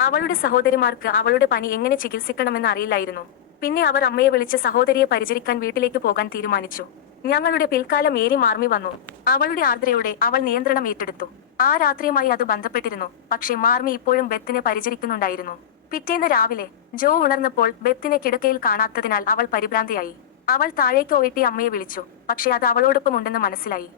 അവളുടെ സഹോദരിമാർക്ക് അവളുടെ പനി എങ്ങനെ ചികിത്സിക്കണമെന്ന് അറിയില്ലായിരുന്നു. പിന്നെ അവർ അമ്മയെ വിളിച്ച് സഹോദരിയെ പരിചരിക്കാൻ വീട്ടിലേക്ക് പോകാൻ തീരുമാനിച്ചു. ഞങ്ങളുടെ പിൽക്കാല മേരി മാർമി വന്നു. അവളുടെ ആർദ്രയോടെ അവൾ നിയന്ത്രണം ഏറ്റെടുത്തു. ആ രാത്രിയുമായി അത് ബന്ധപ്പെട്ടിരുന്നു. പക്ഷേ മാർമി ഇപ്പോഴും ബെത്തിനെ പരിചരിക്കുന്നുണ്ടായിരുന്നു. പിറ്റേന്ന് രാവിലെ ജോ ഉണർന്നപ്പോൾ ബെത്തിനെ കിടക്കയിൽ കാണാത്തതിനാൽ അവൾ പരിഭ്രാന്തിയായി. അവൾ താഴേക്ക് ഓടി അമ്മയെ വിളിച്ചു. പക്ഷേ അത് അവളോടൊപ്പം ഉണ്ടെന്ന് മനസ്സിലായി.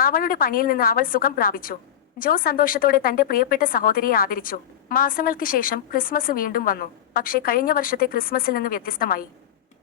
അവളുടെ പനിയിൽ നിന്ന് അവൾ സുഖം പ്രാപിച്ചു. ജോ സന്തോഷത്തോടെ തന്റെ പ്രിയപ്പെട്ട സഹോദരിയെ ആദരിച്ചു. മാസങ്ങൾക്ക് ശേഷം ക്രിസ്മസ് വീണ്ടും വന്നു. പക്ഷേ കഴിഞ്ഞ വർഷത്തെ ക്രിസ്മസിൽ നിന്ന് വ്യത്യസ്തമായി.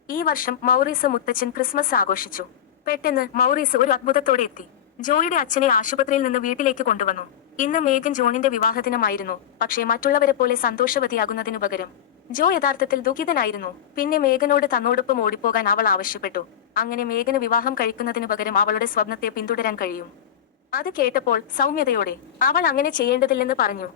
ഈ വർഷം മൗറീസ് മുത്തച്ഛൻ ക്രിസ്മസ് ആഘോഷിച്ചു. പെട്ടെന്ന് മൗറീസ് ഒരു അത്ഭുതത്തോടെ എത്തി. ജോയുടെ അച്ഛനെ ആശുപത്രിയിൽ നിന്ന് വീട്ടിലേക്ക് കൊണ്ടുവന്നു. ഇന്ന് മേഗൻ ജോണിന്റെ വിവാഹദിനമായിരുന്നു. പക്ഷേ മറ്റുള്ളവരെ പോലെ സന്തോഷവതിയാകുന്നതിനു പകരം ജോ യഥാർത്ഥത്തിൽ ദുഃഖിതനായിരുന്നു. പിന്നെ മേഗനോട് തന്നോടൊപ്പം ഓടിപ്പോകാൻ അവൾ ആവശ്യപ്പെട്ടു. അങ്ങനെ മേഗന് വിവാഹം കഴിക്കുന്നതിനു പകരം അവളുടെ സ്വപ്നത്തെ പിന്തുടരാൻ കഴിയും. അത് കേട്ടപ്പോൾ സൗമ്യതയോടെ അവൾ അങ്ങനെ ചെയ്യേണ്ടതില്ലെന്ന് പറഞ്ഞു.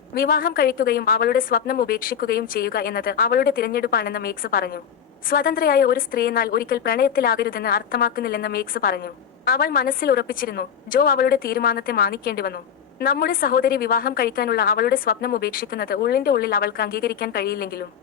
വിവാഹം കഴിക്കുകയും അവളുടെ സ്വപ്നം ഉപേക്ഷിക്കുകയും ചെയ്യുക എന്നത് അവളുടെ തിരഞ്ഞെടുപ്പാണെന്ന് മേക്സ് പറഞ്ഞു. സ്വതന്ത്രയായ ഒരു സ്ത്രീ എന്നാൽ ഒരിക്കൽ പ്രണയത്തിലാകരുതെന്ന് അർത്ഥമാക്കുന്നില്ലെന്ന് മേക്സ് പറഞ്ഞു. അവൾ മനസ്സിൽ ഉറപ്പിച്ചിരുന്നു. ജോ അവളുടെ തീരുമാനത്തെ മാനിക്കേണ്ടി വന്നു. നമ്മുടെ സഹോദരി വിവാഹം കഴിക്കാനുള്ള അവളുടെ സ്വപ്നം ഉപേക്ഷിക്കുന്നത് ഉള്ളിന്റെ ഉള്ളിൽ അവൾക്ക് അംഗീകരിക്കാൻ കഴിയില്ലെങ്കിലും.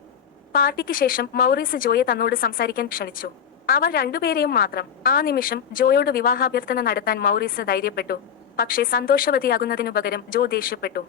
പാർട്ടിക്ക് ശേഷം മൗറീസ് ജോയെ തന്നോട് സംസാരിക്കാൻ ക്ഷണിച്ചു. അവർ രണ്ടുപേരെയും മാത്രം. ആ നിമിഷം ജോയോട് വിവാഹാഭ്യർത്ഥന നടത്താൻ മൗറീസ് ധൈര്യപ്പെട്ടു. പക്ഷേ സന്തോഷവതിയാകുന്നതിനു പകരം ജോ ദേഷ്യപ്പെട്ടു.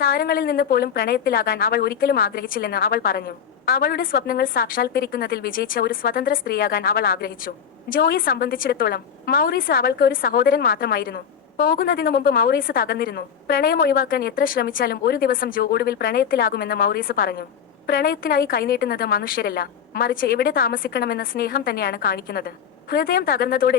താരങ്ങളിൽ നിന്ന് പോലും പ്രണയത്തിലാകാൻ അവൾ ഒരിക്കലും ആഗ്രഹിച്ചില്ലെന്ന് അവൾ പറഞ്ഞു. അവളുടെ സ്വപ്നങ്ങൾ സാക്ഷാത്കരിക്കുന്നതിൽ വിജയിച്ച ഒരു സ്വതന്ത്ര സ്ത്രീയാകാൻ അവൾ ആഗ്രഹിച്ചു. ജോയെ സംബന്ധിച്ചിടത്തോളം മൗറീസ് അവൾക്ക് ഒരു സഹോദരൻ മാത്രമായിരുന്നു. പോകുന്നതിനു മുമ്പ് മൗറീസ് തകർന്നിരുന്നു. പ്രണയം ഒഴിവാക്കാൻ എത്ര ശ്രമിച്ചാലും ഒരു ദിവസം ജോ ഒടുവിൽ പ്രണയത്തിലാകുമെന്ന് മൗറീസ് പറഞ്ഞു. പ്രണയത്തിനായി കൈനീട്ടുന്നത് മനുഷ്യരല്ല, മറിച്ച് എവിടെ താമസിക്കണമെന്ന സ്നേഹം തന്നെയാണ് കാണിക്കുന്നത്. ഹൃദയം തകർന്നതോടെ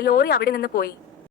ലോറി അവിടെ നിന്ന് പോയി.